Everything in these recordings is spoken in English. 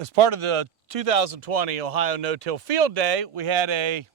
As part of the 2020 Ohio No-Till Field Day, we had a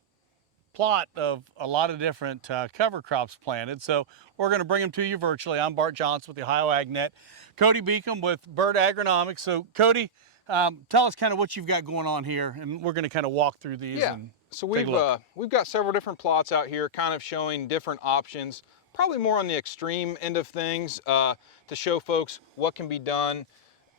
plot of a lot of different cover crops planted. So we're going to bring them to you virtually. I'm Bart Johnson with the Ohio AgNet. Cody Beacom with Bird Agronomics. So Cody, tell us kind of what you've got going on here, and we're going to kind of walk through these. Yeah, and so take a look. we've got several different plots out here kind of showing different options, probably more on the extreme end of things to show folks what can be done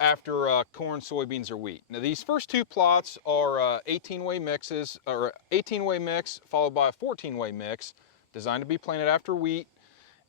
after corn, soybeans, or wheat. Now these first two plots are 18-way mixes, or 18-way mix followed by a 14-way mix designed to be planted after wheat.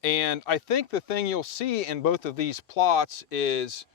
And I think the thing you'll see in both of these plots is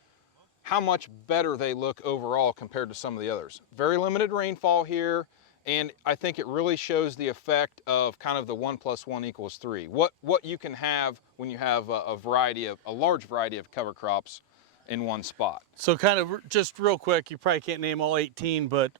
how much better they look overall compared to some of the others. Very limited rainfall here, and I think it really shows the effect of kind of the 1 + 1 = 3. What you can have when you have a large variety of cover crops in one spot. So kind of just real quick, you probably can't name all 18, but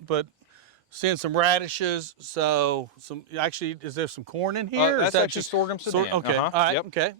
seeing some radishes. So actually, is there some corn in here? That's actually sorghum Sudan. Okay, all right, Yep. okay.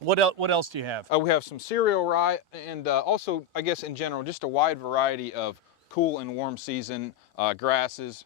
What else do you have? We have some cereal rye, and also, I guess in general, just a wide variety of cool and warm season grasses,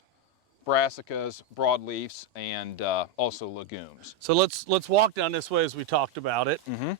brassicas, broadleafs, and also legumes. So let's walk down this way as we talked about it. Mm-hmm.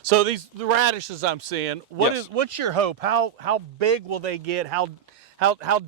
So the radishes I'm seeing, Yes. what's your hope? How big will they get? How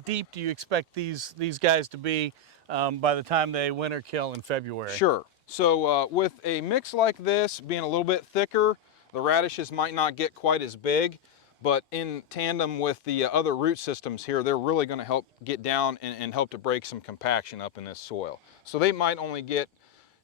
deep do you expect these guys to be by the time they winter kill in February? Sure. So with a mix like this being a little bit thicker, the radishes might not get quite as big, but in tandem with the other root systems here, they're really going to help get down and help to break some compaction up in this soil. So they might only get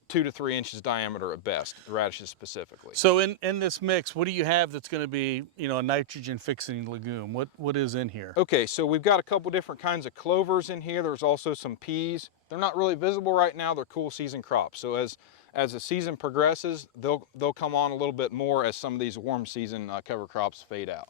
2 to 3 inches diameter at best, the radishes specifically. So in this mix, what do you have that's going to be, a nitrogen fixing legume? What is in here? Okay, so we've got a couple different kinds of clovers in here. There's also some peas. They're not really visible right now. They're cool season crops. So as the season progresses, they'll come on a little bit more as some of these warm season cover crops fade out.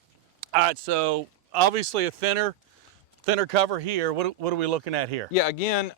All right, so obviously a thinner cover here. What are we looking at here? Yeah, again,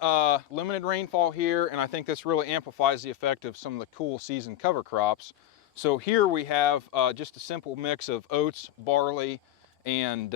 limited rainfall here, and I think this really amplifies the effect of some of the cool season cover crops. So here we have just a simple mix of oats, barley, and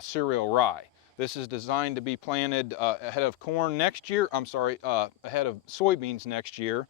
cereal rye. This is designed to be planted ahead of corn next year. Ahead of soybeans next year,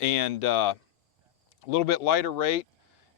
and a little bit lighter rate,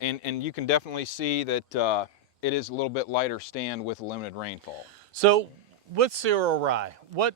and you can definitely see that it is a little bit lighter stand with limited rainfall. So with cereal rye, what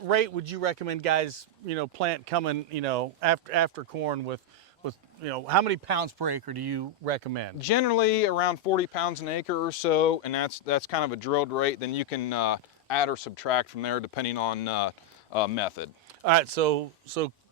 rate would you recommend guys, plant coming, after corn with how many pounds per acre do you recommend? Generally around 40 pounds an acre or so, and that's kind of a drilled rate. Then you can add or subtract from there depending on method. All right, so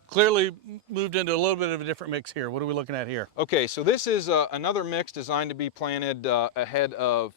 clearly moved into a little bit of a different mix here. What are we looking at here? Okay, so this is another mix designed to be planted ahead of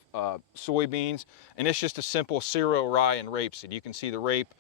soybeans, and it's just a simple cereal rye and rapeseed. You can see the rape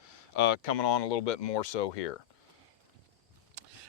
coming on a little bit more so here.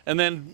And then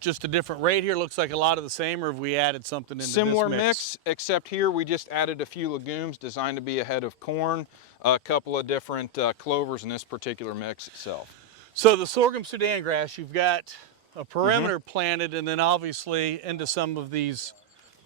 just a different rate here. Looks like a lot of the same, or have we added something into Similar this mix, except here we just added a few legumes designed to be ahead of corn, a couple of different clovers in this particular mix itself. So the sorghum Sudan grass, you've got a perimeter planted, and then obviously into some of these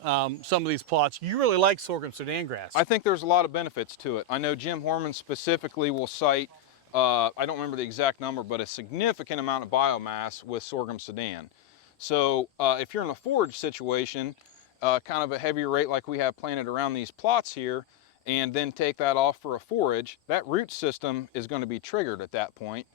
plots. You really like sorghum Sudan grass. I think there's a lot of benefits to it. I know Jim Horman specifically will cite, I don't remember the exact number, but a significant amount of biomass with sorghum Sudan. So if you're in a forage situation, kind of a heavier rate like we have planted around these plots here, and then take that off for a forage, that root system is going to be triggered at that point,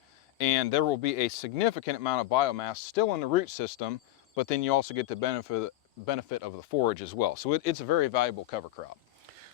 and there will be a significant amount of biomass still in the root system, but then you also get the benefit of the forage as well. So it's a very valuable cover crop.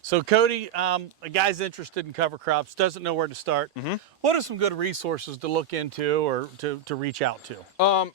So Cody, a guy's interested in cover crops, doesn't know where to start. What are some good resources to look into or to reach out to?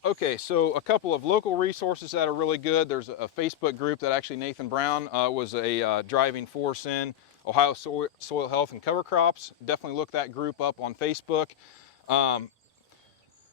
Okay, so a couple of local resources that are really good. There's a Facebook group that actually Nathan Brown was a driving force in, Ohio Soil Health and Cover Crops. Definitely look that group up on Facebook.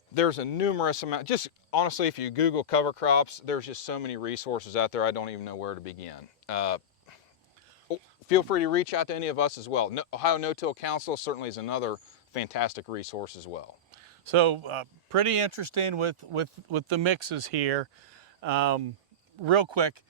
There's a numerous amount, just honestly, if you Google cover crops, there's just so many resources out there, I don't even know where to begin. Feel free to reach out to any of us as well. Ohio No-Till Council certainly is another fantastic resource as well. So pretty interesting with the mixes here. Real quick,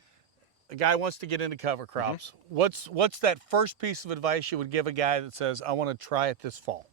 a guy wants to get into cover crops. What's that first piece of advice you would give a guy that says, I want to try it this fall?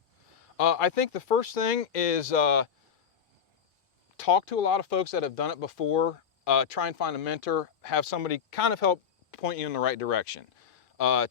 I think the first thing is talk to a lot of folks that have done it before. Try and find a mentor, have somebody kind of help point you in the right direction.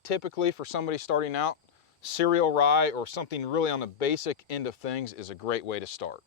Typically for somebody starting out, cereal rye or something really on the basic end of things is a great way to start.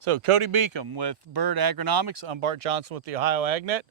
So Cody Beacom with Bird Agronomics. I'm Bart Johnson with the Ohio AgNet.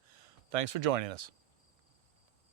Thanks for joining us.